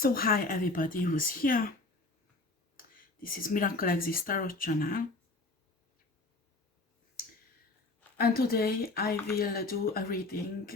So hi everybody who's here. This is Miraclexistetarot channel, and today I will do a reading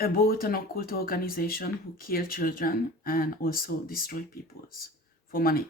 about an occult organization who kill children and also destroy peoples for money.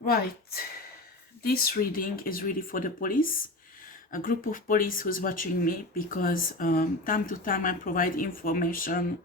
Right, this reading is really for the police, a group of police who's watching me, because time to time I provide information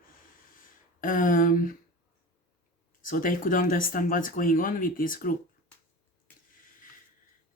so they could understand what's going on with this group.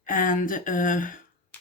And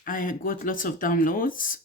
I got lots of downloads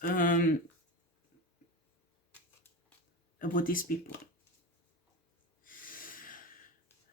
about these people.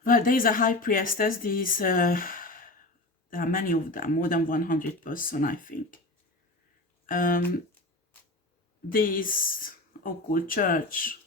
Well, there is a high priestess. There are many of them, more than 100 person, I think. This occult church,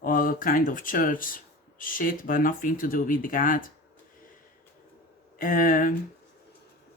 or kind of church shit, but nothing to do with God,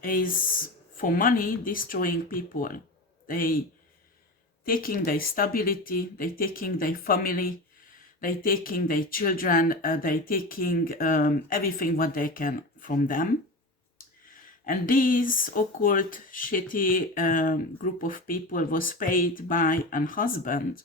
is for money destroying people. They taking their stability, they taking their family, they taking their children, they taking everything what they can from them. And this occult shitty group of people was paid by a husband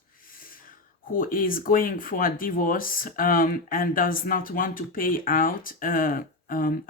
who is going for a divorce and does not want to pay out a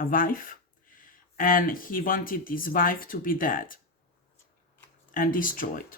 wife, and he wanted this wife to be dead and destroyed.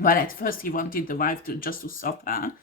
Well, at first he wanted the wife to just to suffer,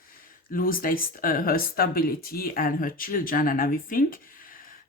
lose her stability and her children and everything.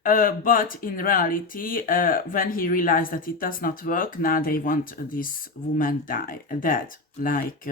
But in reality, when he realized that it does not work, now they want this woman dead. Like,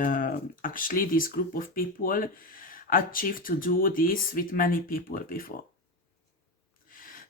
actually, this group of people achieved to do this with many people before.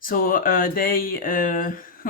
So they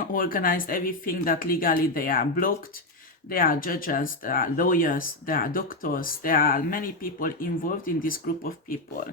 organized everything that legally they are blocked. There are judges, there are lawyers, there are doctors, there are many people involved in this group of people.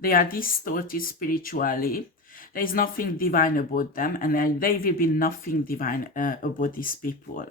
They are distorted spiritually. There is nothing divine about them, and there will be nothing divine about these people.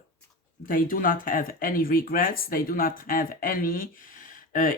They do not have any regrets. They do not have any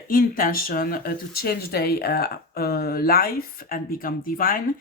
intention to change their life and become divine.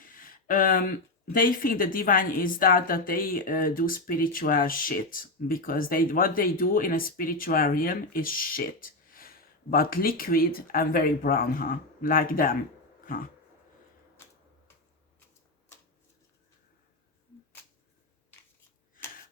They think the divine is that they do spiritual shit, because what they do in a spiritual realm is shit, but liquid and very brown, huh? Like them, huh?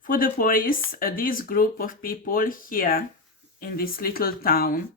For the police, this group of people here in this little town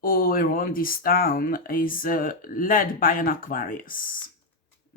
or around this town is led by an Aquarius,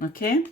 okay?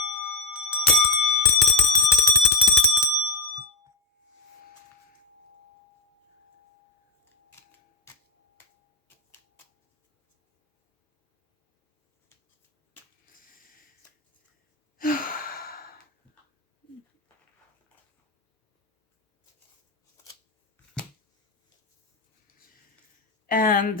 And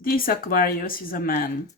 this Aquarius is a man.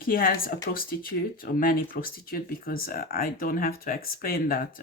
He has a prostitute, or many prostitutes, because I don't have to explain that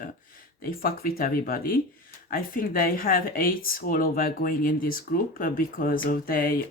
they fuck with everybody. I think they have AIDS all over going in this group because of their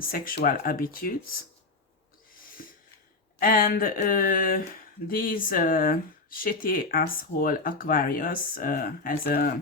sexual habitudes. And these shitty asshole Aquarius has a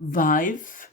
wife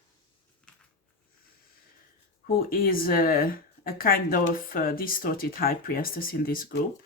who is a kind of distorted high priestess in this group.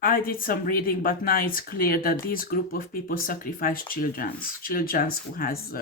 I did some reading, but now it's clear that this group of people sacrifice children who has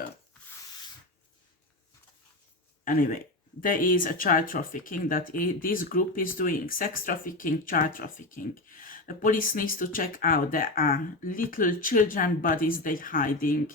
anyway, there is a child trafficking that this group is doing, sex trafficking, child trafficking. The police needs to check out. There are little children bodies they hiding.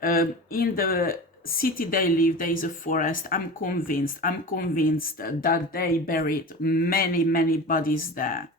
In the city they live, there is a forest. I'm convinced that they buried many bodies there.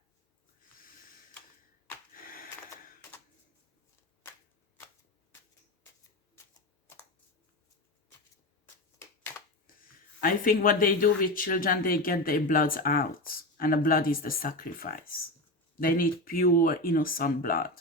I think what they do with children, they get their bloods out. And the blood is the sacrifice. They need pure, innocent blood.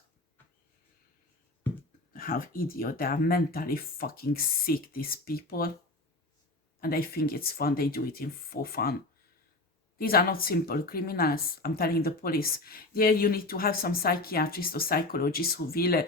How idiot. They are mentally fucking sick, these people. And they think it's fun. They do it for fun. These are not simple criminals. I'm telling the police. There you need to have some psychiatrists or psychologists who will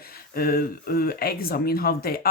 examine how they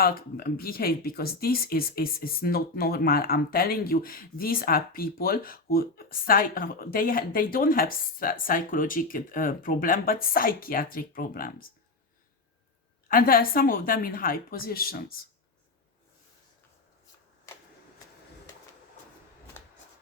behave, because this is not normal. I'm telling you, these are people who they don't have psychological problem, but psychiatric problems. And there are some of them in high positions.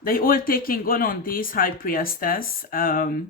They all taking on these high priestess. How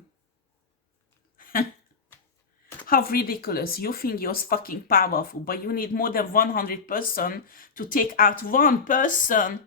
ridiculous. You think you're fucking powerful, but you need more than 100% to take out one person.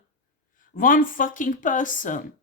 One fucking person.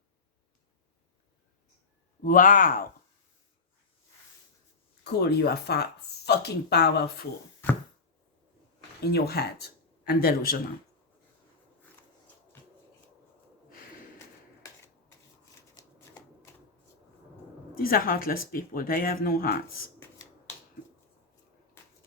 Wow. Cool, you are fucking powerful. In your head. And delusional. These are heartless people. They have no hearts.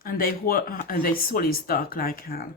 And their soul is dark like hell.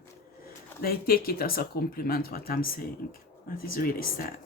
They take it as a compliment, what I'm saying. That is really sad.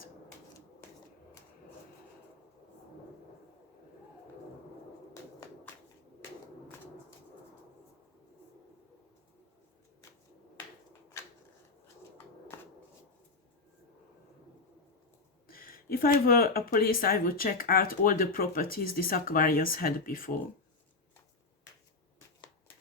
If I were a police, I would check out all the properties this Aquarius had before.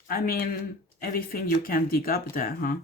I mean, everything you can dig up there, huh?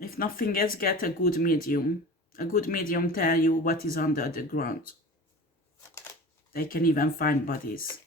If nothing else, get a good medium. A good medium tell you what is under the ground. They can even find bodies.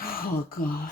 Oh, God.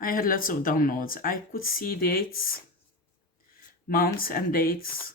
I had lots of downloads. I could see dates, months and dates,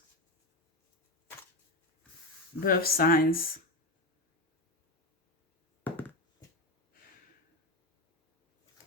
birth signs.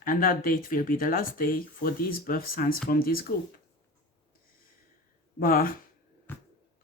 And that date will be the last day for these birth signs from this group. But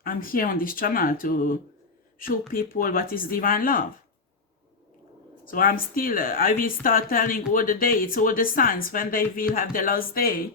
I'm here on this channel to show people what is divine love. So I will start telling all the dates, all the signs when they will have the last day.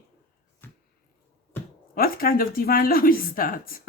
What kind of divine love is that?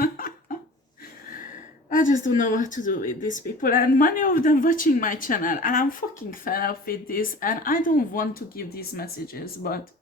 I just don't know what to do with these people, and many of them watching my channel, and I'm fucking fed up with this, and I don't want to give these messages, but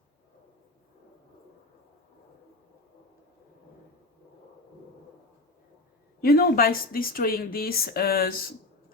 you know, by destroying these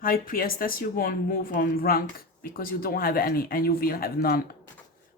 high priestess, you won't move on rank because you don't have any, and you will have none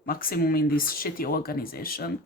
maximum in this shitty organization.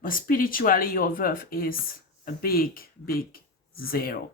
But spiritually, your worth is a big, big 0.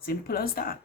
Simple as that.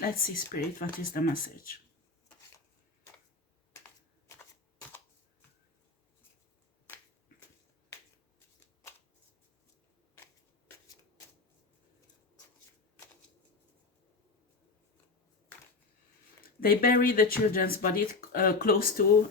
Let's see, Spirit, what is the message? They bury the children's body close to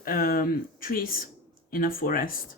trees in a forest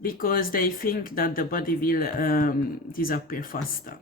because they think that the body will disappear faster.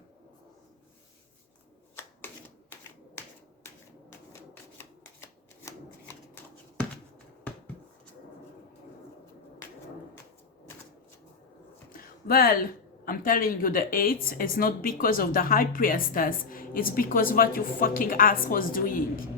Well, I'm telling you, the 8th, it's not because of the high priestess, it's because what you fucking assholes doing.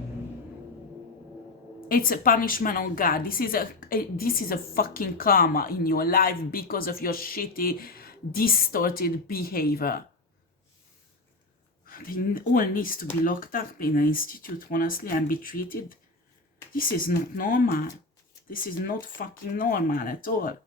It's a punishment on God. This is a fucking karma in your life because of your shitty, distorted behavior. They all needs to be locked up in an institute, honestly, and be treated. This is not normal. This is not fucking normal at all.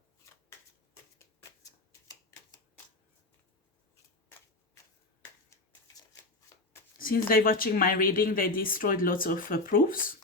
Since they're watching my reading, they destroyed lots of proofs.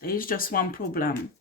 There is just one problem.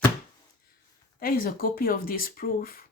There is a copy of this proof.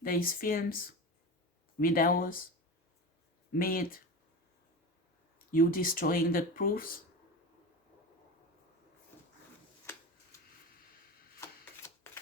There is films, videos made. You destroying the proofs.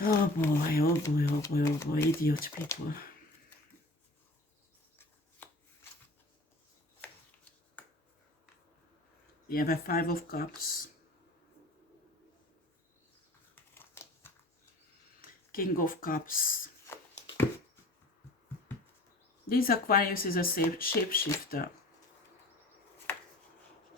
Oh boy, oh boy, oh boy, oh boy, idiot people. We have a 5 of Cups. King of Cups. This Aquarius is a shapeshifter.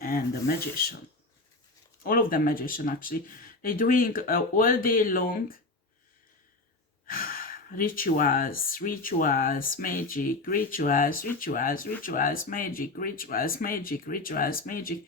And the Magician. All of them Magician, actually. They're doing all day long rituals, magic, magic.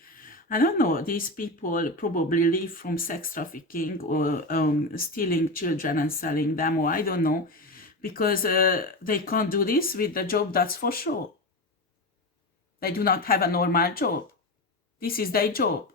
I don't know, these people probably live from sex trafficking or stealing children and selling them, or I don't know, because they can't do this with the job, that's for sure. They do not have a normal job. This is their job.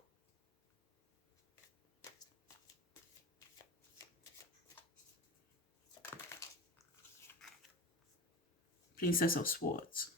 Princess of Swords.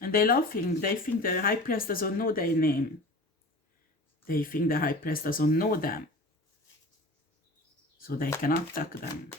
And they're laughing. They think the High Priest doesn't know their name. They think the High Priest doesn't know them. So they can attack them.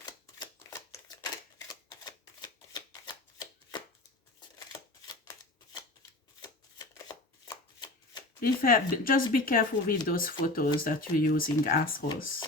Just be careful with those photos that you're using, assholes.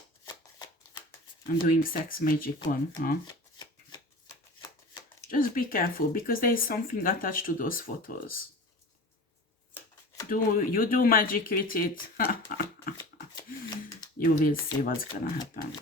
I'm doing sex magic on, huh? Just be careful, because there is something attached to those photos. You do magic with it. You will see what's gonna happen.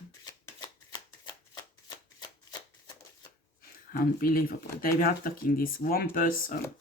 Unbelievable. They were attacking this one person.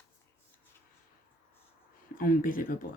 Unbelievable.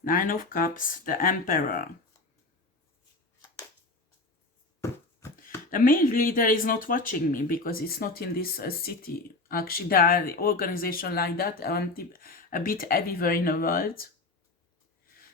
9 of Cups, the Emperor. The main leader is not watching me because it's not in this city. Actually, there are organizations like that, a bit everywhere in the world.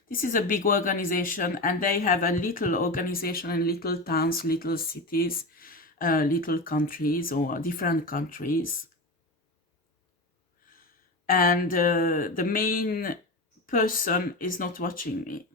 This is a big organization, and they have a little organization in little towns, little cities, little countries, or different countries. And the main person is not watching me.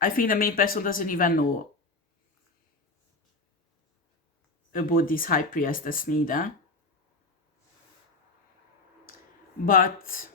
I think the main person doesn't even know about this High Priestess neither. But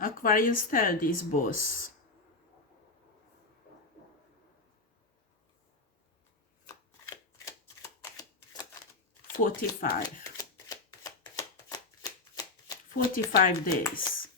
Aquarius, tell this boss. "45 days.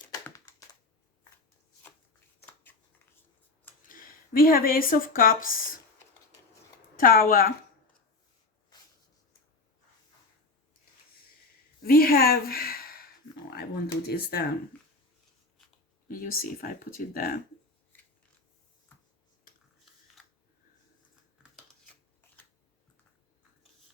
We have Ace of Cups, Tower. We have, no, I won't do this down. You see if I put it there.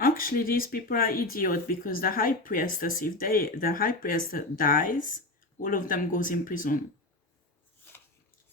Actually, these people are idiots, because the High Priestess, if the High Priestess dies, all of them goes in prison.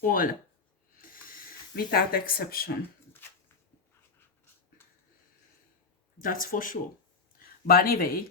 All. Without exception. That's for sure. But anyway,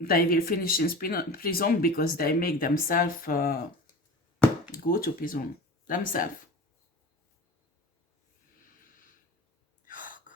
they will finish in prison because they make themselves go to prison themselves. Oh God.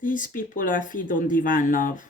These people are feed on divine love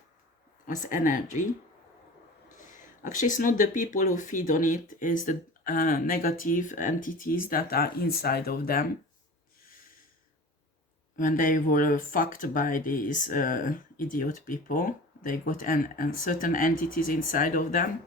as energy. Actually, it's not the people who feed on it, it's the negative entities that are inside of them. When they were fucked by these idiot people, they got certain entities inside of them.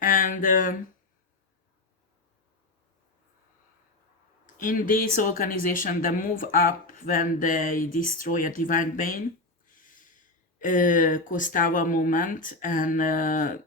And in this organization, they move up when they destroy a divine being, cause tower movement, and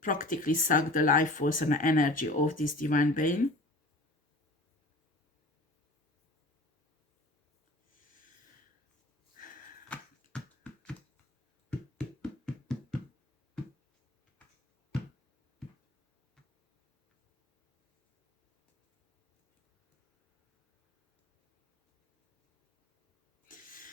practically suck the life force and energy of this divine being.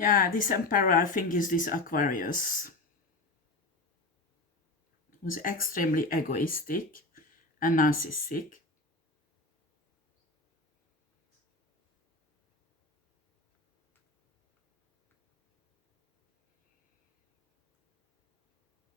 Yeah, this emperor, I think, is this Aquarius, who's extremely egoistic and narcissistic.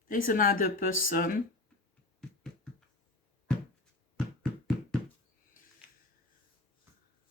There's another person.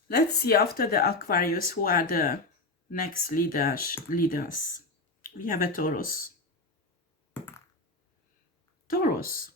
Let's see after the Aquarius who are the next leaders. We have a Taurus. Taurus.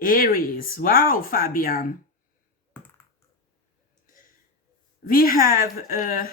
Aries. Wow, Fabian. We have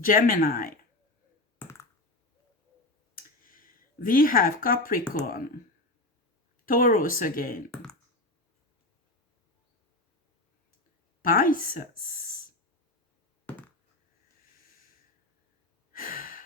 Gemini. We have Capricorn. Taurus again. Pisces.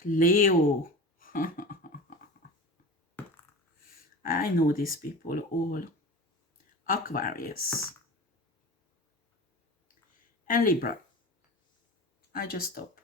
Leo. I know these people all. Aquarius. And Libra. I just stop.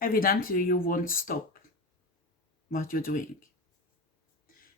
Evidently, you won't stop what you're doing.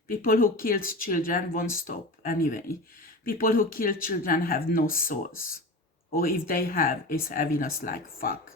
People who killed children won't stop anyway. People who kill children have no souls. Or if they have, it's having us like fuck.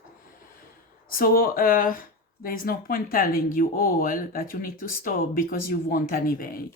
So there's no point telling you all that you need to stop because you won't anyway.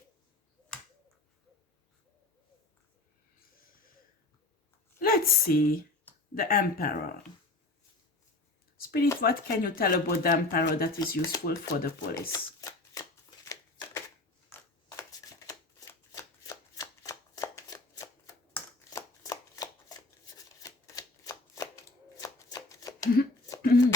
Let's see the Emperor. Spirit, what can you tell about the Emperor that is useful for the police?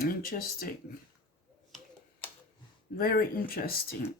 Interesting. Very interesting.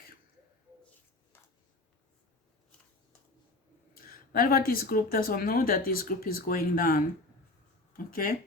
Well, what this group doesn't know that this group is going down. Okay?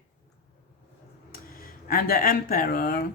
And the Emperor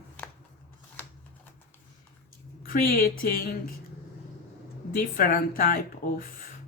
creating different type of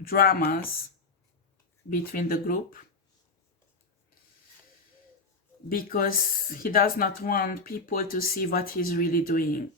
dramas between the group, because he does not want people to see what he's really doing.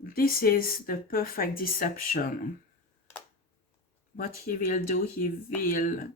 This is the perfect deception. What he will do, he will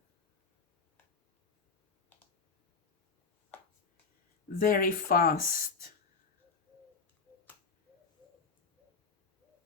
very fast,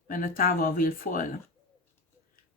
when the tower will fall,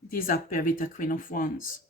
disappear with the Queen of Wands.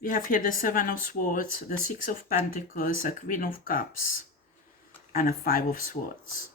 We have here the Seven of Swords, the Six of Pentacles, a Queen of Cups, and a Five of Swords.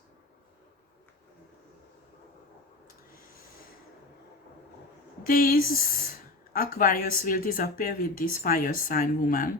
This Aquarius will disappear with this fire sign woman.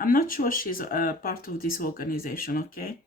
I'm not sure she's a part of this organization, okay?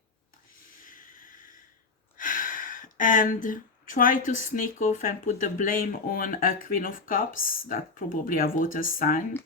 And try to sneak off and put the blame on a Queen of Cups, that probably a water sign,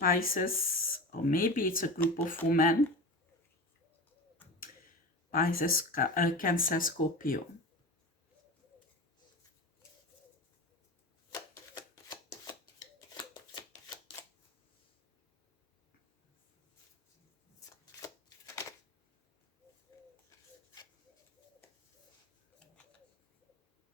Pisces, or maybe it's a group of women, Pisces, Cancer, Scorpio.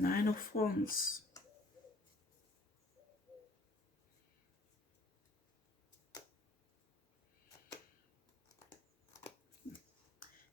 Nine of Wands.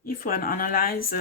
If one analyze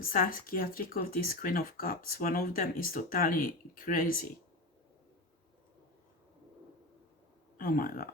psychiatric of this Queen of Cups, one of them is totally crazy. Oh my God.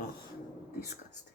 Oh, disgusting.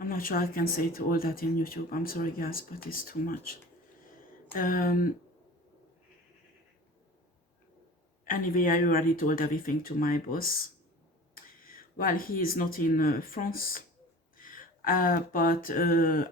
I'm not sure I can say it all that in YouTube. I'm sorry guys, but it's too much. Anyway, I already told everything to my boss. Well, he is not in France. But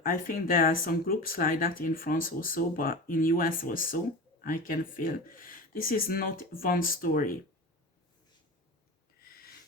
I think there are some groups like that in France also, but in US also. I can feel this is not one story.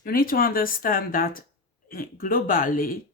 You need to understand that globally,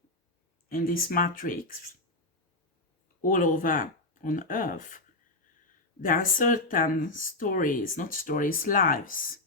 in this matrix, all over on Earth, there are certain stories, not stories, lives,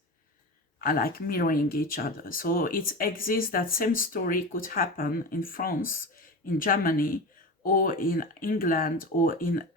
are like mirroring each other. So it exists that same story could happen in France, in Germany, or in England, or in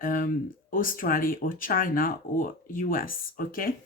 Australia, or China, or US, okay?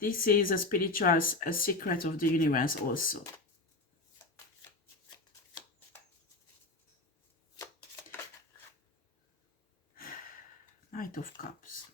This is a spiritual secret of the universe also. Knight of Cups.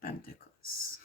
Pentacles.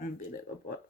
Unbelievable.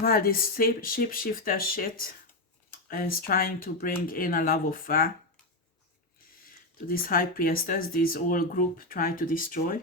Well, this shapeshifter shit is trying to bring in a love affair to this high priestess. This whole group try to destroy.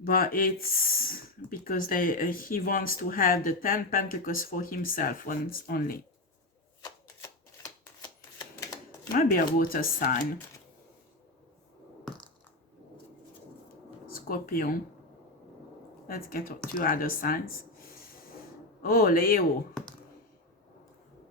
But it's because he wants to have the 10 pentacles for himself once only. Might be a water sign. Scorpio. Let's get two other signs. Oh, Leo.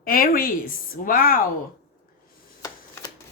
Aries. Wow.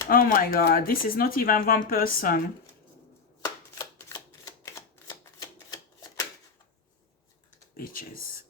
Oh my God. This is not even one person. Bitches.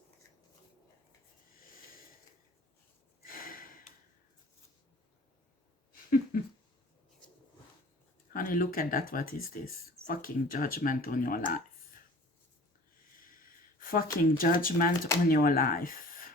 Honey, look at that. What is this? Fucking judgment on your life. Fucking judgment on your life.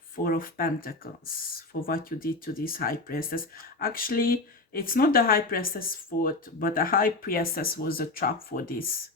Four of Pentacles. For what you did to this high priestess. Actually, it's not the high priestess' fault, but the high priestess was a trap for this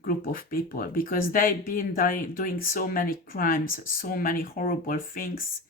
group of people. Because they've been doing so many crimes, so many horrible things.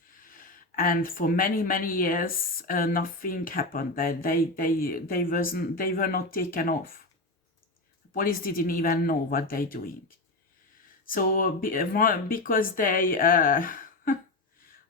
And for many, many years, nothing happened. They were not taken off. The police didn't even know what they're doing. So because they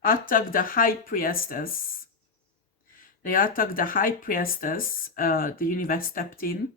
attacked the high priestess, the universe stepped in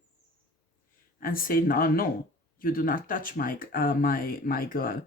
and said, no, you do not touch my girl.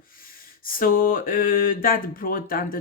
So that brought down the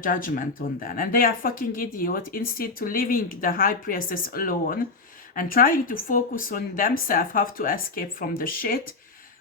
judgment on them. And they are fucking idiot. Instead to leaving the high priestess alone and trying to focus on themselves, how to escape from the shit.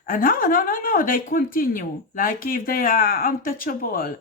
And no, they continue. Like if they are untouchable.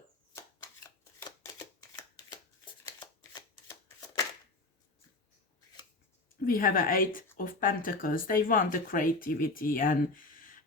We have an 8 of Pentacles. They want the creativity and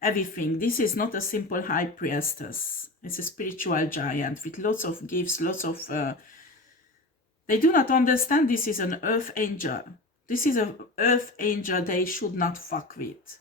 everything. This is not a simple high priestess. It's a spiritual giant with lots of gifts, lots of... they do not understand this is an earth angel. This is an earth angel they should not fuck with.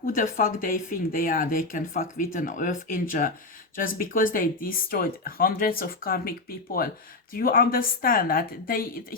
Who the fuck they think they are? They can fuck with an earth angel just because they destroyed hundreds of karmic people. Do you understand that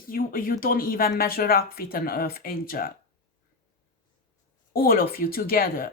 you don't even measure up with an earth angel? All of you together.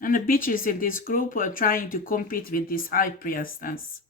And the bitches in this group are trying to compete with this high priestess.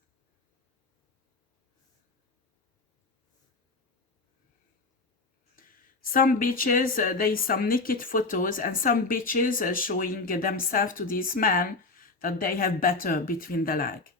Some bitches, there is some naked photos, and some bitches are showing themselves to these men that they have better between the leg.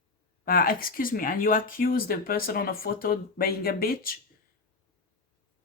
Excuse me, and you accuse the person on a photo being a bitch?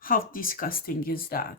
How disgusting is that?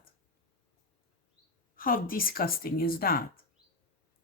How disgusting is that?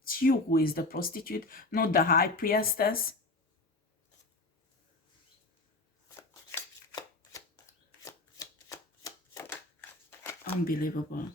It's you who is the prostitute, not the high priestess. Unbelievable.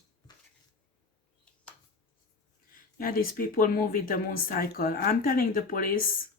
Yeah, these people move with the moon cycle. I'm telling the police,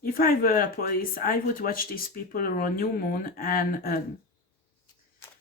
if I were a police, I would watch these people around new moon and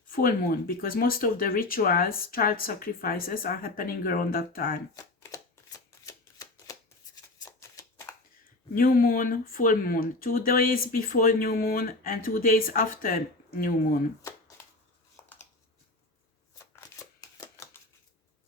full moon, because most of the rituals, child sacrifices, are happening around that time. New moon, full moon, 2 days before new moon and 2 days after new moon.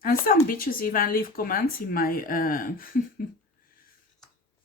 And some bitches even leave comments in my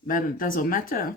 but it doesn't matter.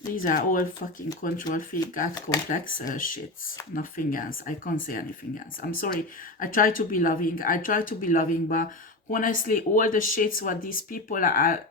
These are all fucking control freak, God complex shits. Nothing else. I can't say anything else. I'm sorry. I try to be loving. But honestly, all the shits what these people are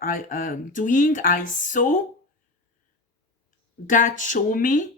doing, I saw. God show me.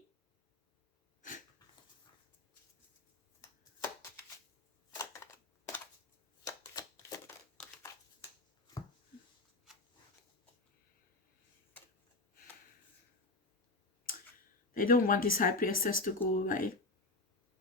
They don't want this high priestess to go away.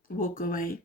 Walk away.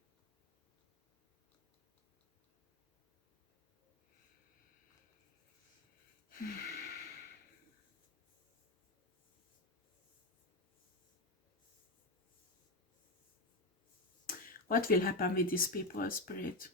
What will happen with these people, Spirit?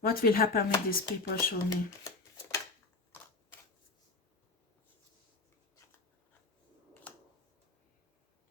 What will happen with these people? Show me.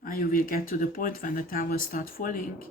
And you will get to the point when the towers start falling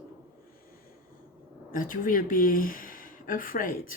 that you will be afraid.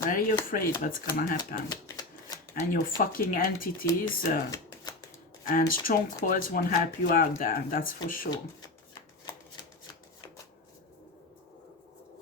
Very afraid what's gonna happen. And your fucking entities and strongholds won't help you out there. That's for sure.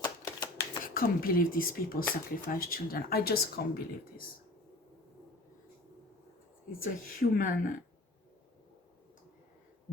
I can't believe these people sacrifice children. I just can't believe this. It's a human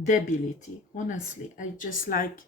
debility. Honestly, I just like,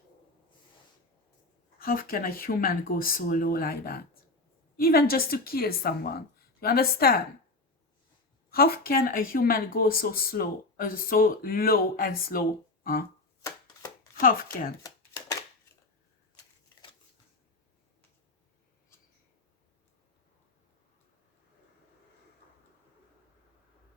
how can a human go so low like that? Even just to kill someone. You understand? How can a human go so slow, so low and slow? Huh? How can?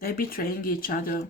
They're betraying each other.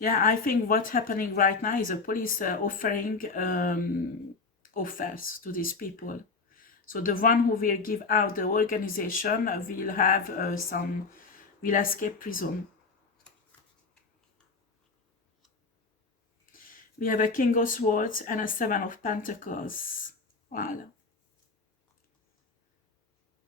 Yeah, I think what's happening right now is the police offering offers to these people. So the one who will give out the organization will have will escape prison. We have a King of Swords and a 7 of Pentacles. Wow.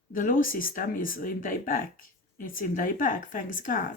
The law system is in their back. It's in their back, thanks God.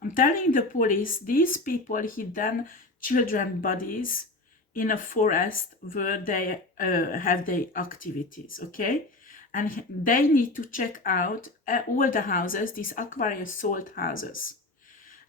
I'm telling the police, these people hidden children bodies in a forest where they have their activities, okay? and they need to check out all the houses. This Aquarius sold houses,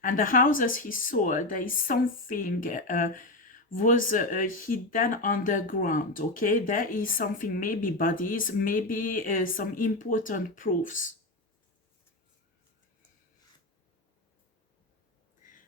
and the houses he sold, there is something was hidden underground. Okay, there is something, maybe bodies, maybe some important proofs.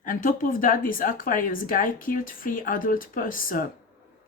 On top of that, this Aquarius guy killed 3 adult persons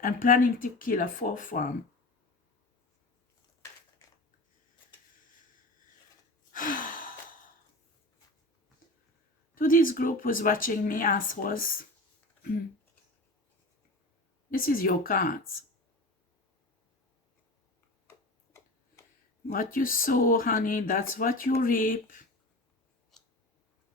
and planning to kill a 4th one. To this group who's watching me, assholes, this is your cards. What you sow, honey, that's what you reap.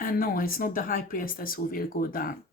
And no, it's not the High Priestess who will go down.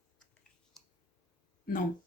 No.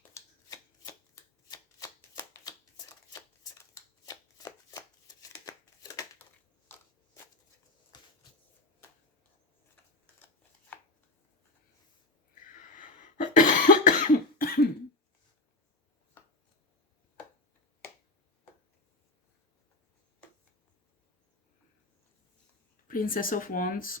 Princess of Wands,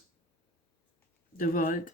the World.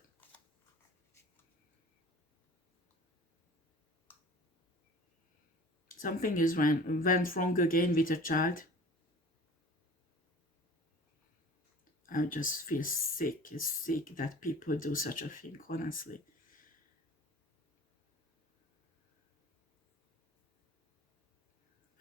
Something is went wrong again with a child. I just feel sick that people do such a thing, honestly.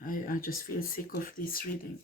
I just feel sick of this reading.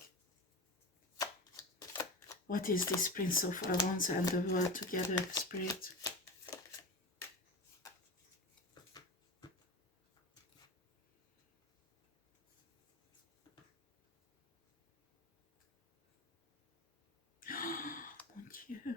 What is this Prince of Wands and the World together, Spirit? Mon Dieu.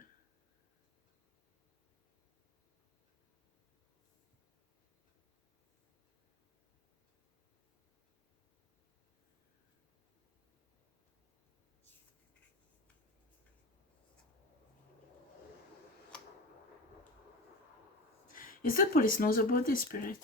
Is the police knows about this, Spirit?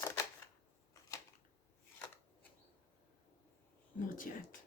Not yet.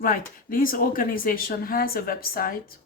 Right, this organization has a website,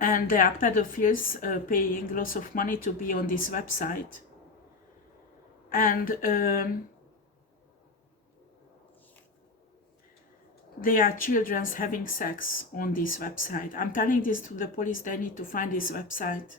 and there are pedophiles paying lots of money to be on this website. And there are children having sex on this website. I'm telling this to the police, they need to find this website.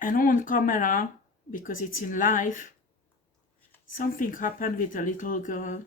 And on camera, because it's in live, something happened with a little girl.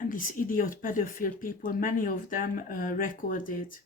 And these idiot pedophile people, many of them recorded.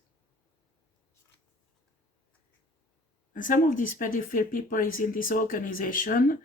And some of these pedophile people is in this organization.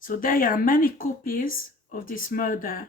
So there are many copies of this murder.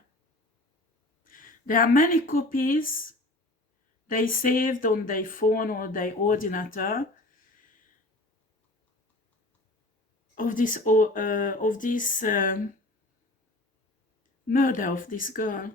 There are many copies they saved on their phone or their ordinator of this murder of this girl.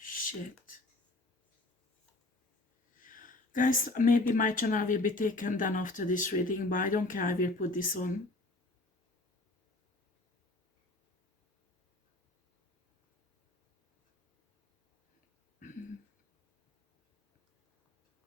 Shit. Guys, maybe my channel will be taken down after this reading, but I don't care, I will put this on.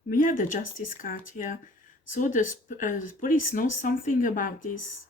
We have the Justice card here. So the police knows something about this.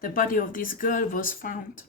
The body of this girl was found.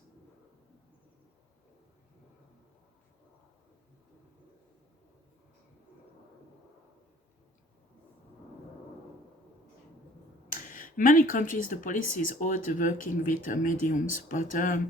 In many countries, the police is already working with mediums, but there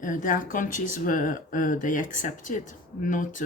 are countries where they accept it, not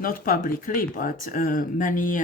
not publicly, but many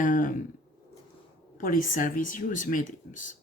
police service use mediums.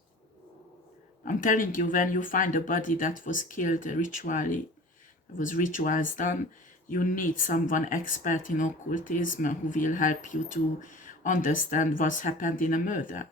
I'm telling you, when you find a body that was killed ritually, there was rituals done, you need someone expert in occultism who will help you to understand what's happened in a murder.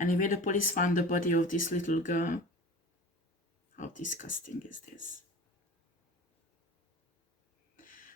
Anyway, the police found the body of this little girl. How disgusting is this?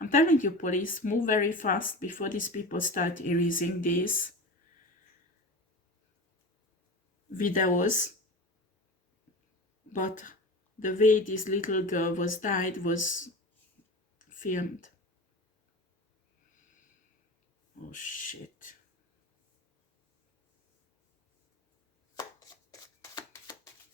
I'm telling you, police, move very fast before these people start erasing these videos. But the way this little girl was died was filmed. Oh shit.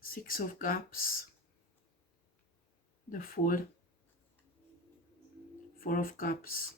Six of Cups, the Fool, Four of Cups,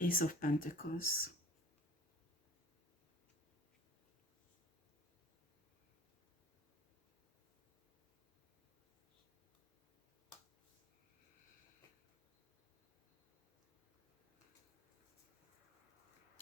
Ace of Pentacles.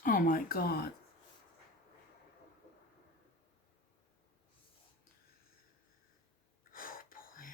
Oh my God. Oh boy.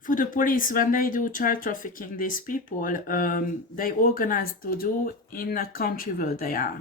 For the police, when they do child trafficking, these people, they organize to do in a country where they are.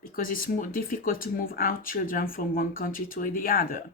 Because it's more difficult to move out children from one country to the other.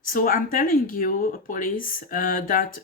So I'm telling you, police, that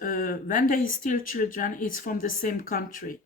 when they steal children, it's from the same country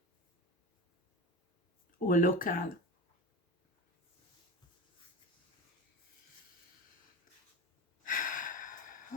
or local.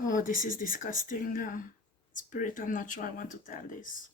Oh, this is disgusting. Spirit, I'm not sure I want to tell this.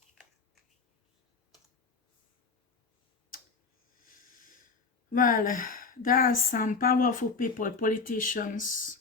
Well, there are some powerful people, politicians,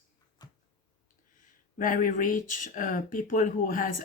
very rich, people who has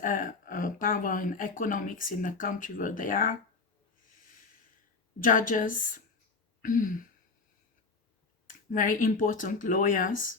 power in economics in the country where they are, judges, very important lawyers.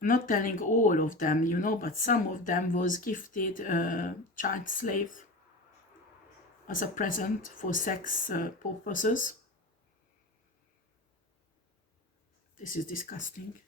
I'm not telling all of them, you know, but some of them was gifted child slave as a present for sex purposes. This is disgusting.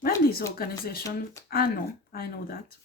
When this organization, I know that,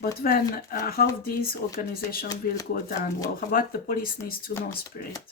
but when, how this organization will go down, well, what the police needs to know, Spirit.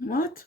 What?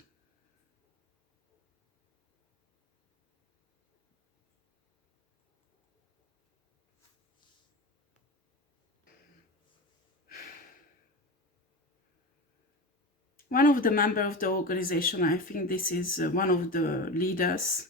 One of the members of the organization, I think this is one of the leaders,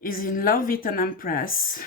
is in love with an empress.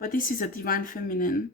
But this is a divine feminine.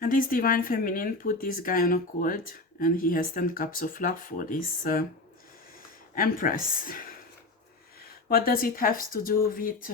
And this divine feminine put this guy on a cord, and he has 10 cups of love for this empress. What does it have to do with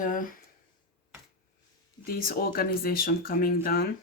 this organization coming down?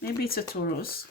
Maybe it's a Taurus.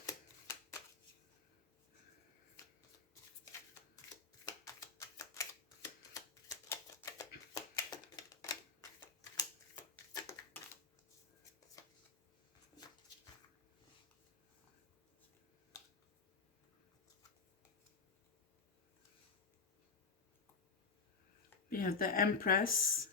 We have the Empress.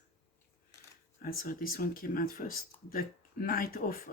So this one came out first. The Knight of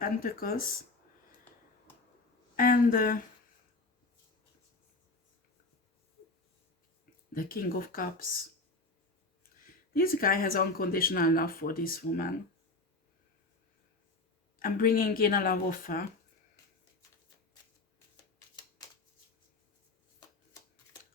Pentacles. And The King of Cups. This guy has unconditional love for this woman. I'm bringing in a love offer.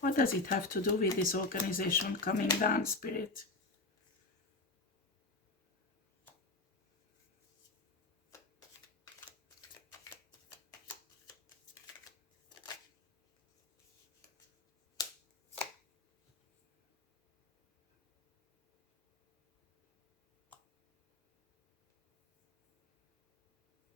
What does it have to do with this organization coming down, Spirit?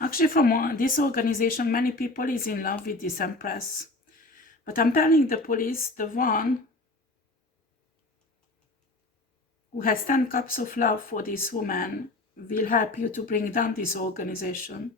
Actually, from this organization, many people is in love with this Empress. But I'm telling the police, the one who has 10 cups of love for this woman will help you to bring down this organization.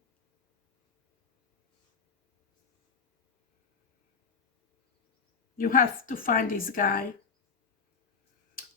You have to find this guy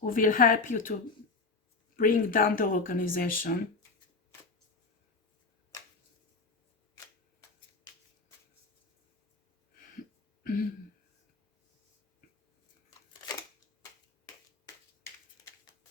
who will help you to bring down the organization.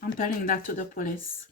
I'm telling that to the police.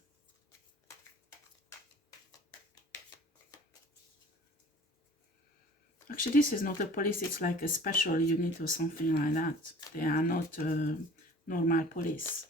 Actually, this is not a police, it's like a special unit or something like that. They are not normal police.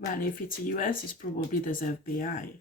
Well, if it's US, it's probably the FBI.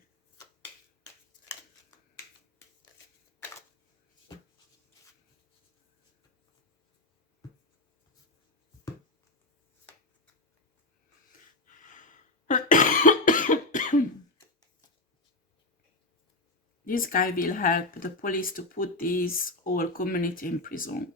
This guy will help the police to put this whole community in prison.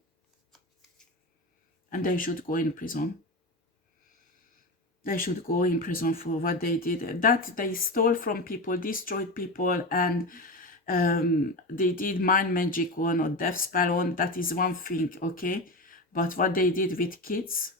And they should go in prison. They should go in prison for what they did. That they stole from people, destroyed people, and they did mind magic on or death spell on. That is one thing, okay? But what they did with kids,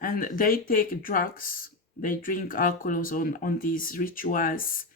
and they take drugs, they drink alcohol on these rituals,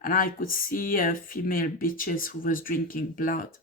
and I could see female bitches who was drinking blood.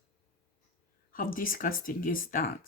How disgusting is that?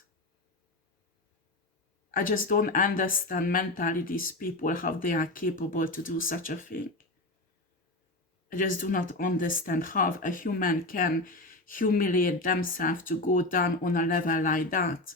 I just don't understand mentally these people, how they are capable to do such a thing. I just do not understand how a human can humiliate themselves to go down on a level like that.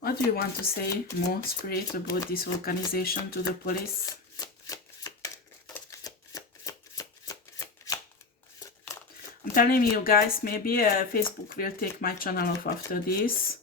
What do you want to say more, Spirit, about this organization to the police? I'm telling you guys, maybe Facebook will take my channel off after this.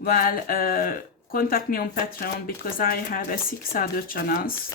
Well, contact me on Patreon because I have 6 other channels.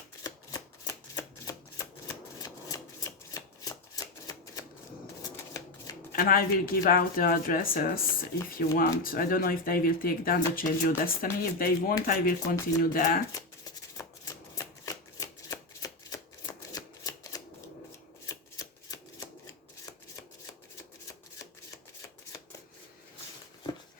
And I will give out the addresses if you want. I don't know if they will take down the Change Your Destiny. If they won't, I will continue there.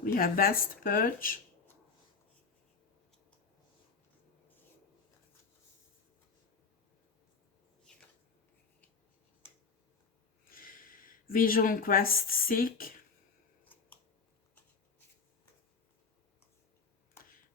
We have Best Purge. Vision Quest Seek.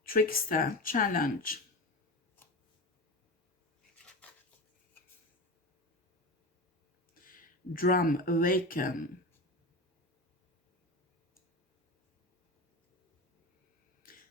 Trickster Challenge. Drum Awaken.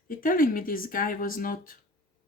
They're telling me this guy was not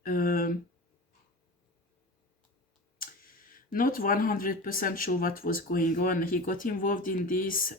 100% sure what was going on. He got involved in this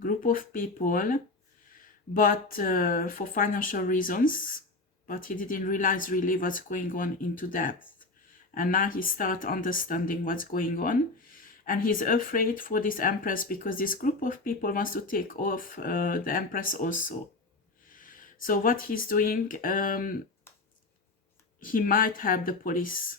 group of people, but for financial reasons, but he didn't realize really what's going on into depth. And now he starts understanding what's going on. And he's afraid for this Empress because this group of people wants to take off the Empress also. So what he's doing, he might help the police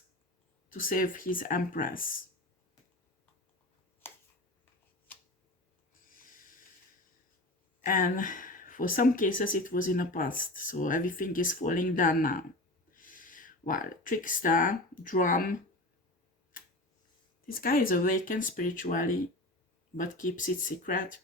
to save his Empress. And for some cases it was in the past, so everything is falling down now. Well, trickster, drum. This guy is awakened spiritually, but keeps it secret.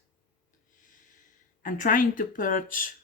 And trying to purge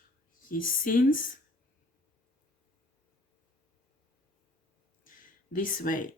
his sins this way.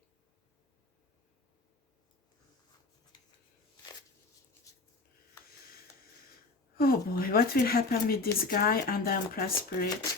Oh boy, what will happen with this guy and the Empress Spirit?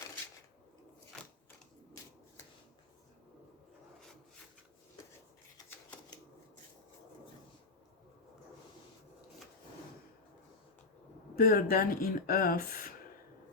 Burden in earth,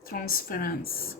transference.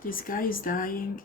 This guy is dying.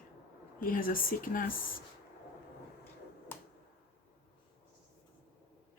He has a sickness.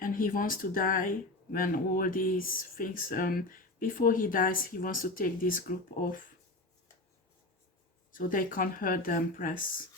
And he wants to die when all these things, before he dies, he wants to take this group off. So they can't hurt the Empress.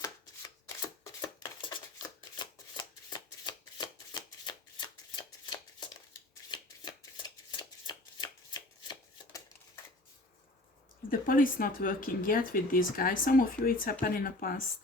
The police is not working yet with this guy. Some of you it's happened in the past.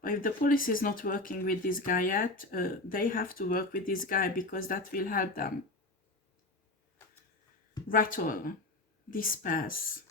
But if the police is not working with this guy yet, they have to work with this guy because that will help them. Rattle, disperse.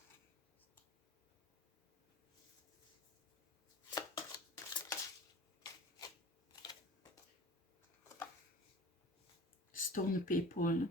Stone people,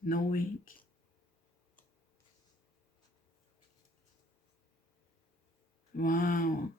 knowing. Wow.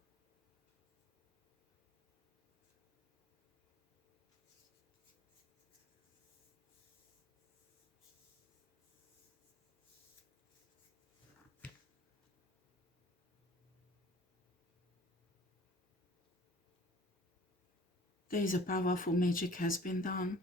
There is a powerful magic has been done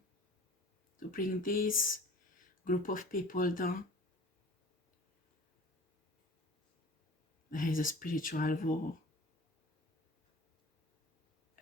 to bring this group of people down. There is a spiritual war.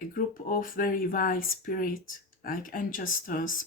A group of very wise spirits, like ancestors.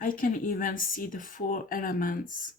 I can even see the 4 elements.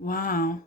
Wow.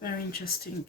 Very interesting.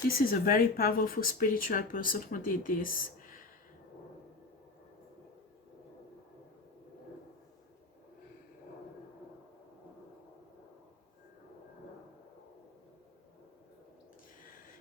This is a very powerful spiritual person who did this.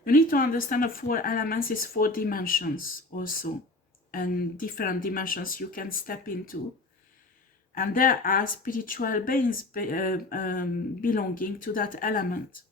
You need to understand the 4 elements is 4 dimensions also, and different dimensions you can step into. And there are spiritual beings belonging to that element.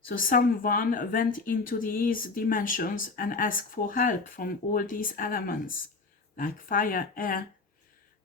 So someone went into these dimensions and asked for help from all these elements, like fire, air,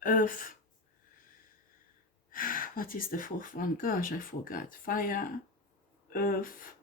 earth. What is the 4th one? Gosh, I forgot. Fire, earth,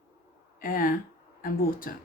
air, and water.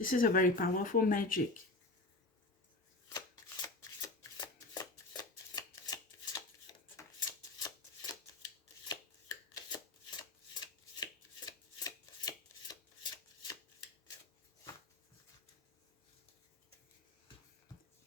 This is a very powerful magic.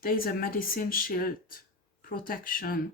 There is a medicine shield, protection.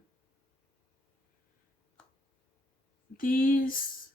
This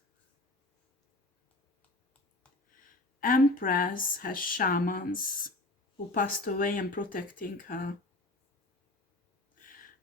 Empress has shamans who passed away and protecting her.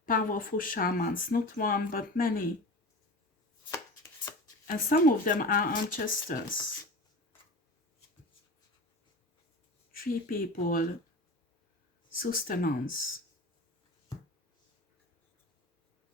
Powerful shamans, not one but many. And some of them are ancestors. 3 people, sustenance.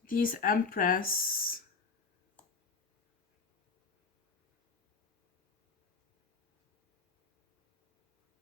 These Empress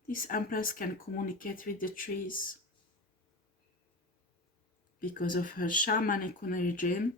This Empress can communicate with the trees because of her shamanic origin.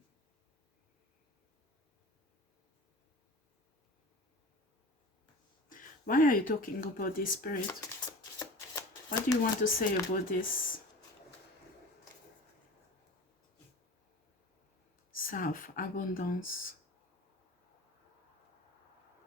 Why are you talking about this, Spirit? What do you want to say about this? Self-abundance.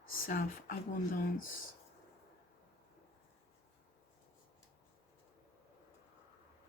Self-abundance.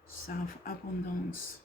Self-abundance.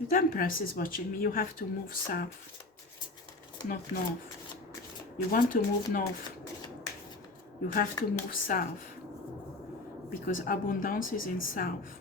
The Empress is watching me. You have to move south, not north. You want to move north, you have to move south, because abundance is in south.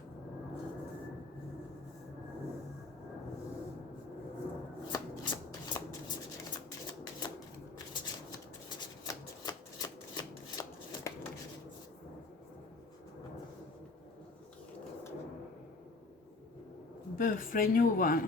Birth renewal.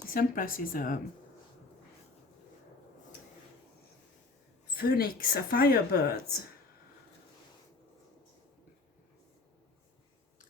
This Empress is a phoenix, a firebird.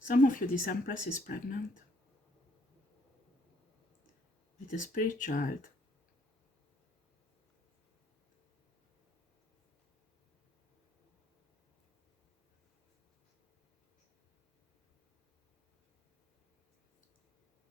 Some of you, this Empress is pregnant with a spirit child.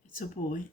It's a boy.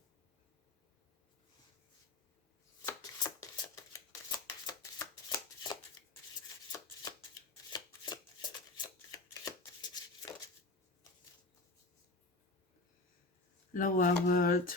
Lower world,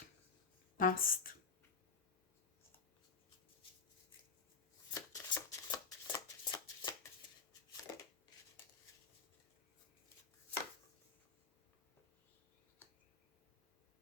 past.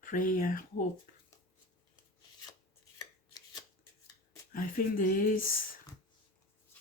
Prayer, hope. I think there is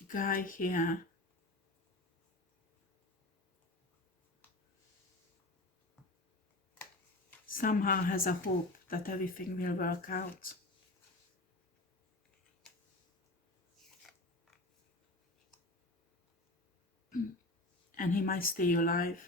a guy here. Somehow has a hope that everything will work out. And he might stay alive.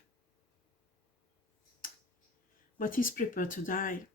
But he's prepared to die.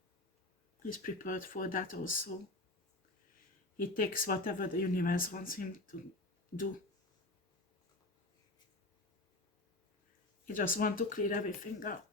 He's prepared for that also. He takes whatever the universe wants him to do. He just wants to clear everything up.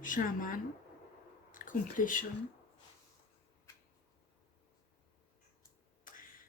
Shaman, completion.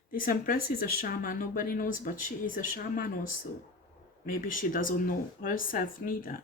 This Empress is a shaman, nobody knows, but she is a shaman also. Maybe she doesn't know herself neither.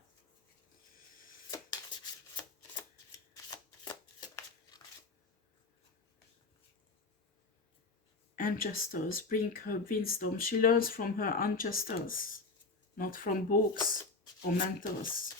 Ancestors bring her wisdom. She learns from her ancestors, not from books or mentors.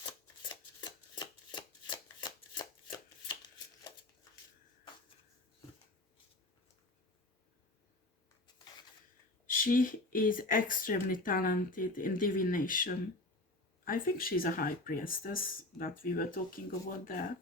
She is extremely talented in divination. I think she's a high priestess that we were talking about there.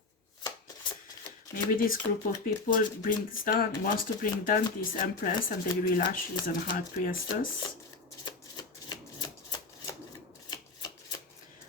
Maybe this group of people wants to bring down this Empress and they realize she's a high priestess.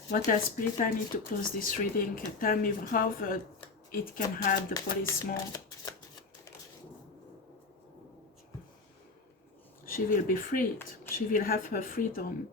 What else, Spirit? I need to close this reading. Tell me how it can help the police more. She will be freed. She will have her freedom.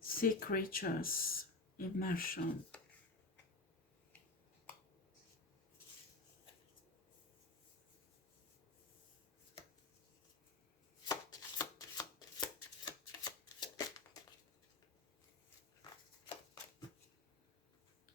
Sea creatures, immersion.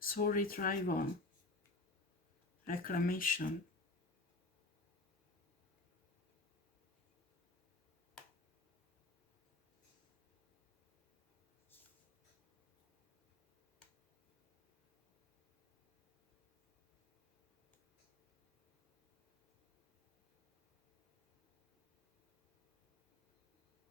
Soul retrieval, reclamation.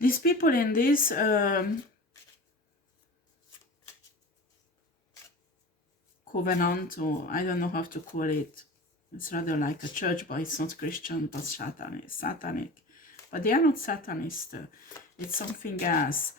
These people in this covenant, or I don't know how to call it. It's rather like a church, but it's not Christian, but satanic. But they are not Satanist. It's something else.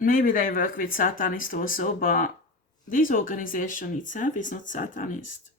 Maybe they work with Satanists also, but this organization itself is not Satanist.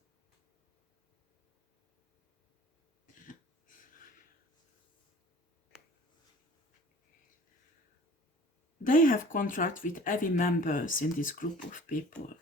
They have contract with every members in this group of people.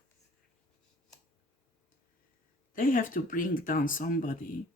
They have to bring down somebody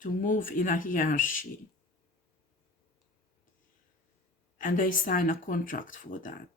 to move in a hierarchy. And they sign a contract for that.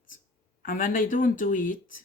And when they don't do it,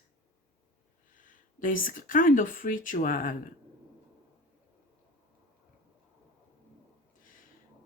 there's a kind of ritual.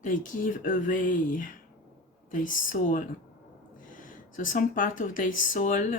They give away their soul. So some part of their soul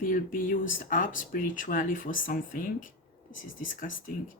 will be used up spiritually for something. This is disgusting.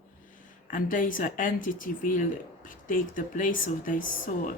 And there is an entity will take the place of their soul.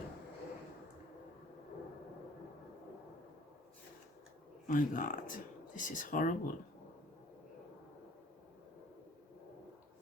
My God, this is horrible.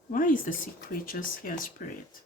Why is the sea creatures here, Spirit?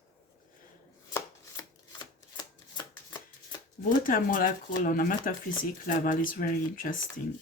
Water molecule on a metaphysic level is very interesting.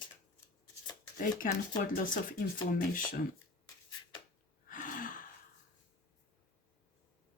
They can hold lots of information.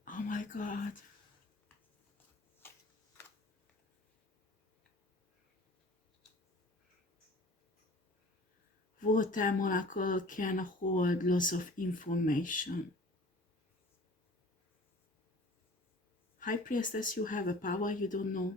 Oh my God. Water molecule can hold lots of information. High Priestess, you have a power you don't know.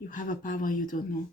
You have a power you don't know.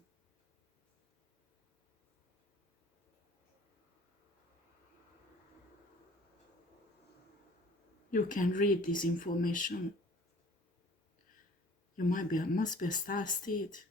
You can read this information. You must be a star state.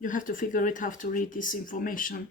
You have to figure it how to read this information.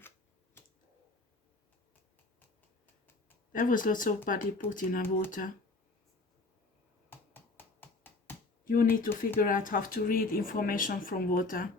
There was lots of body put in a water. You need to figure out how to read information from water.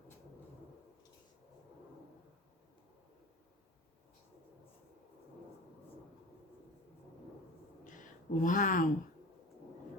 Wow,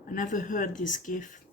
I never heard this gift.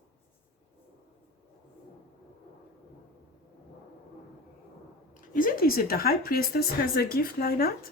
Is it the High Priestess has a gift like that?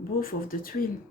Both of the twin.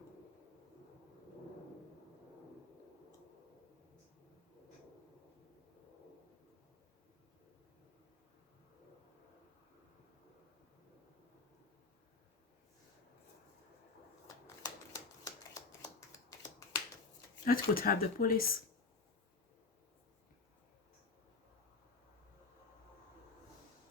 That could have the police.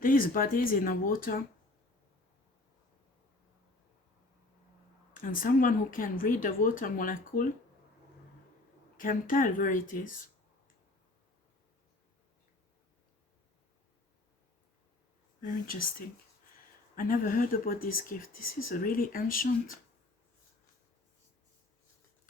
These bodies in the water. And someone who can read the water molecule can tell where it is. Very interesting. I never heard about this gift. This is a really ancient.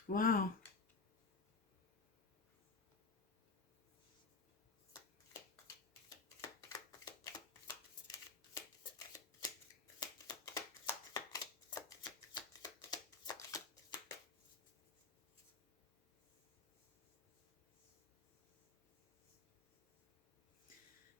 Wow.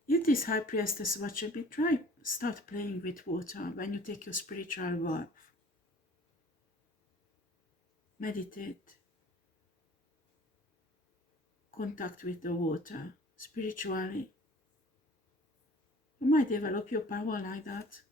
If this High Priestess watching me, start playing with water when you take your spiritual bath. Meditate. Contact with the water spiritually. You might develop your power like that.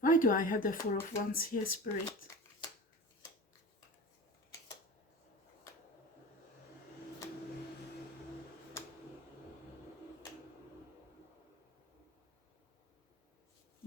Why do I have the Four of Wands here, Spirit?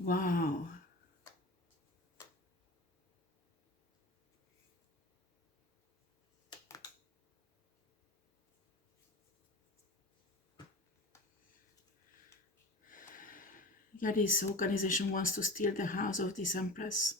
Wow. Yeah, this organization wants to steal the house of this Empress.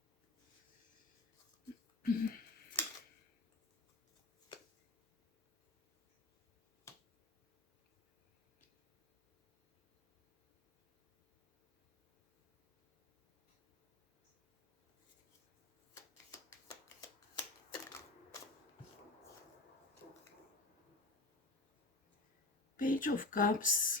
Page of Cups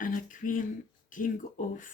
and a Queen, King of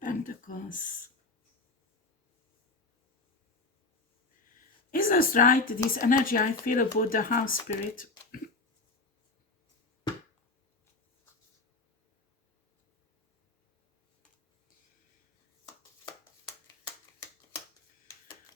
Pentacles. Is this right? This energy I feel about the house spirit.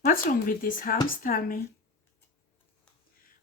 What's wrong with this house? Tell me.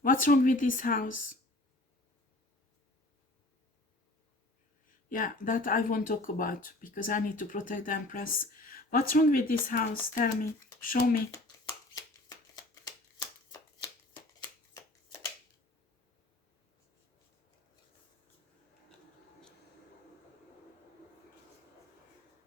What's wrong with this house? Yeah, that I won't talk about because I need to protect the Empress. What's wrong with this house? Tell me. Show me.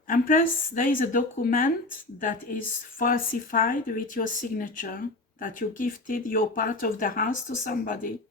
Empress, there is a document that is falsified with your signature, that you gifted your part of the house to somebody.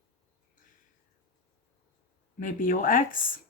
Maybe your ex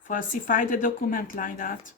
falsified a document like that.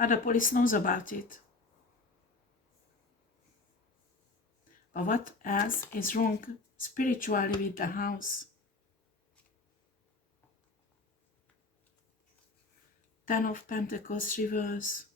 Other police knows about it. But what else is wrong spiritually with the house? Ten of Pentacles reverse.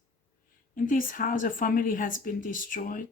In this house, a family has been destroyed.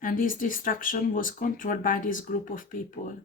And this destruction was controlled by this group of people.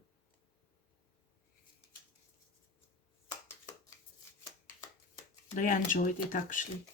They enjoyed it actually.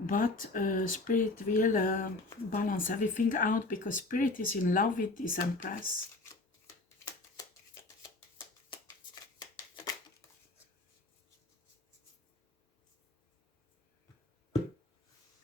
But Spirit will balance everything out because Spirit is in love with this Empress.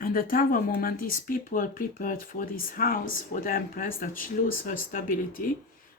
And the Tower moment is people prepared for this house, for the Empress, that she lose her stability.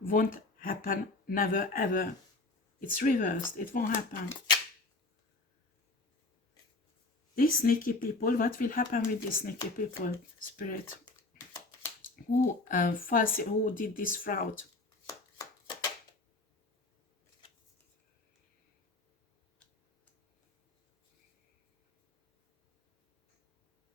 Won't happen, never ever. It's reversed, it won't happen. These sneaky people, what will happen with these sneaky people, Spirit? Who did this fraud?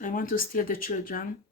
They want to steal the children.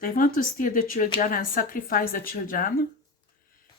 They want to steal the children and sacrifice the children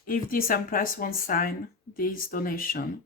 if this Empress won't sign this donation.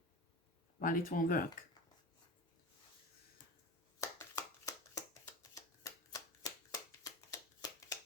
Well, it won't work.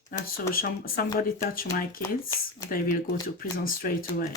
That's so somebody touch my kids, they will go to prison straight away.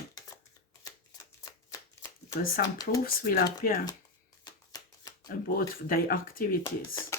Because some proofs will appear about their activities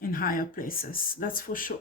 in higher places, that's for sure.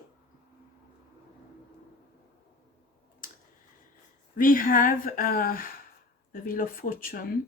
We have the Wheel of Fortune,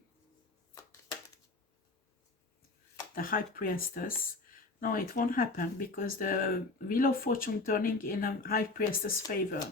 the High Priestess. No, it won't happen because the Wheel of Fortune turning in a High Priestess favor.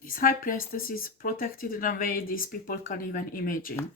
This High Priestess is protected in a way these people can't even imagine.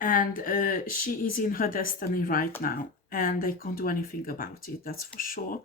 And she is in her destiny right now. And they can't do anything about it, that's for sure.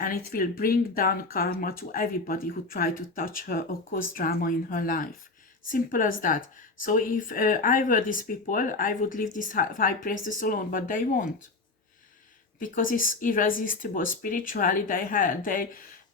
And it will bring down karma to everybody who tried to touch her or cause drama in her life. Simple as that. So if I were these people, I would leave this High Priestess alone, but they won't. Because it's irresistible. Spiritually,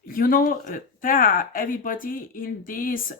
you know, there are everybody in this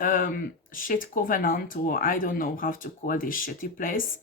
shit covenant, or I don't know how to call this shitty place.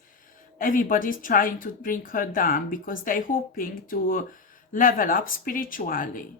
Everybody's trying to bring her down because they're hoping to level up spiritually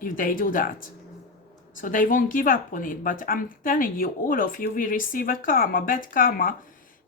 if they do that. So they won't give up on it. But I'm telling you, all of you will receive a karma, bad karma,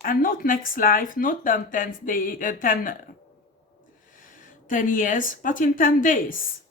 and not next life, not done 10 years, but in 10 days.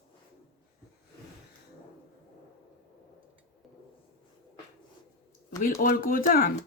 We'll all go down.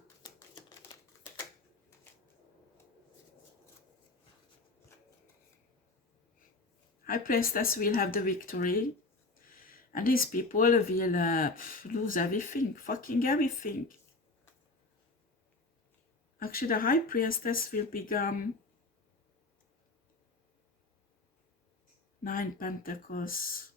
High Priestess will have the victory. And these people will lose everything, fucking everything. Actually, the High Priestess will become 9 Pentacles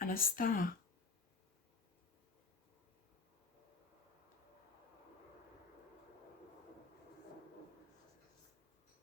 and a star.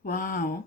Wow.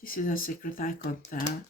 This is a secret I can't tell.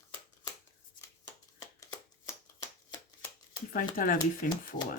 If I tell everything for,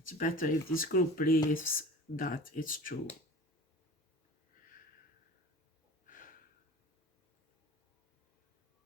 it's better if this group believes that it's true.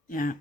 Yeah.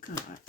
God.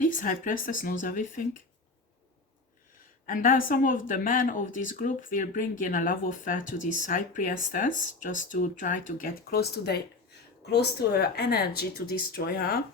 This High Priestess knows everything. And then some of the men of this group will bring in a love affair to this High Priestess just to try to get close to her energy to destroy her.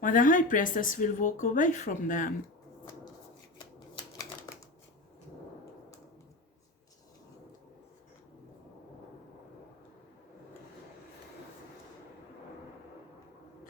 But the High Priestess will walk away from them.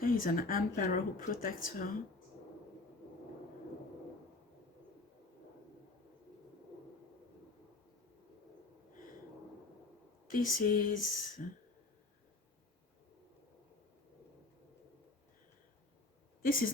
There is an Emperor who protects her. This is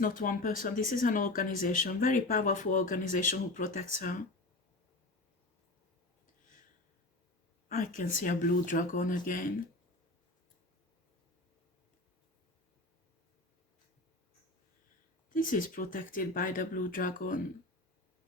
not one person, this is an organization, very powerful organization who protects her. I can see a blue dragon again. This is protected by the blue dragon.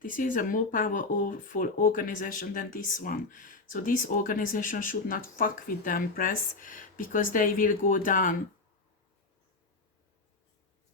This is a more powerful organization than this one. So this organization should not fuck with the Empress because they will go down.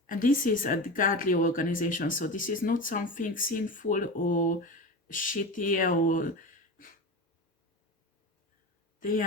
And this is a godly organization, so this is not something sinful or shitty, or they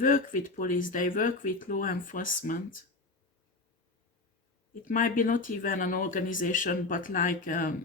work with police, they work with law enforcement. It might be not even an organization, but like a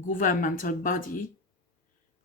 governmental body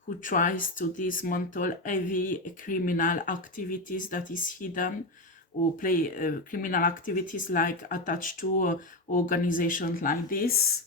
who tries to dismantle every criminal activities that is hidden, or play criminal activities like attached to organizations like this.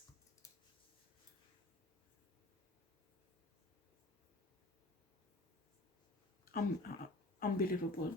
Unbelievable,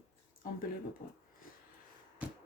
unbelievable.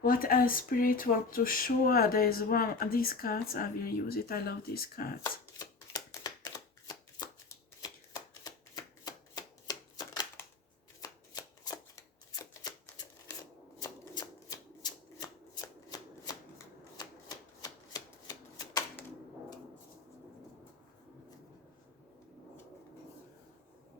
What else Spirit want to show? There is one, and these cards, I will use it. I love these cards.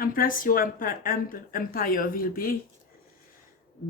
Empress, your empire will be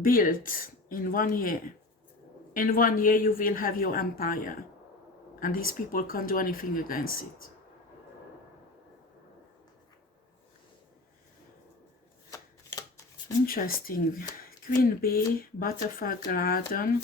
built in 1 year. In 1 year you will have your empire, and these people can't do anything against it. Interesting. Queen Bee, Butterfly Garden.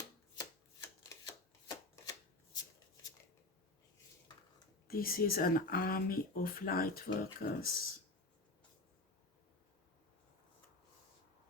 This is an army of light workers.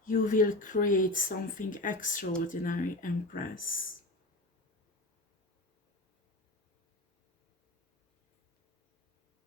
You will create something extraordinary, Empress.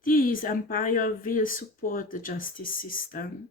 This empire will support the justice system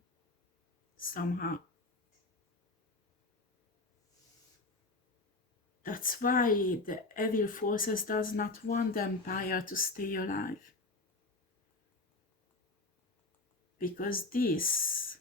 somehow. That's why the evil forces does not want the empire to stay alive. Because this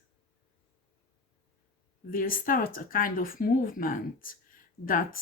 will start a kind of movement that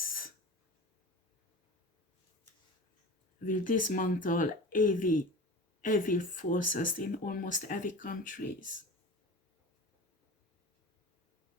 will dismantle evil forces in almost every countries.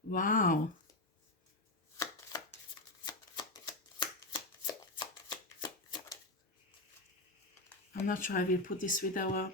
Wow. I'm not sure I will put this with our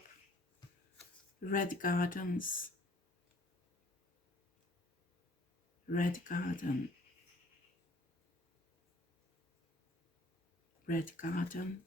red gardens. Red garden. Red garden.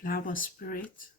Flower spirit.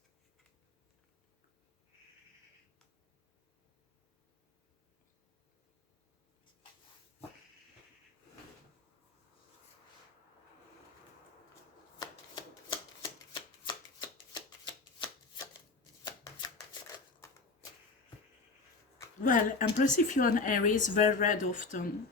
Well, Empress, if you're an Aries, wear red often.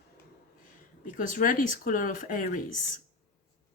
Because red is color of Aries.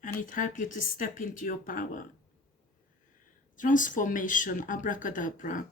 And it helps you to step into your power. Transformation, abracadabra.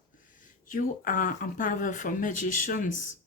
You are a powerful magicians.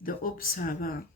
The observer.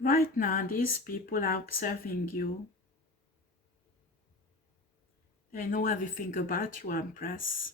Right now, these people are observing you. They know everything about you, Empress.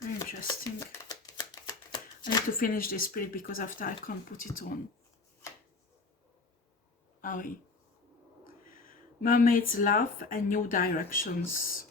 Very interesting. I need to finish this spirit because after I can't put it on. Owie. Mermaids love and new directions.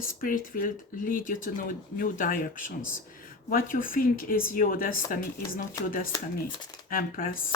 Spirit will lead you to new directions. What you think is your destiny is not your destiny, Empress.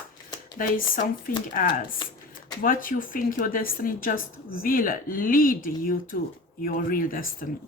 There is something else. What you think your destiny just will lead you to your real destiny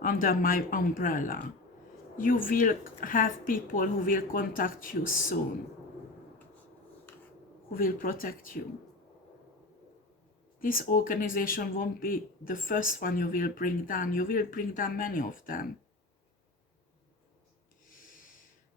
under my umbrella. You will have people who will contact you soon, who will protect you. This organization won't be the first one you will bring down. You will bring down many of them.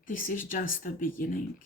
This is just the beginning.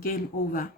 Game over.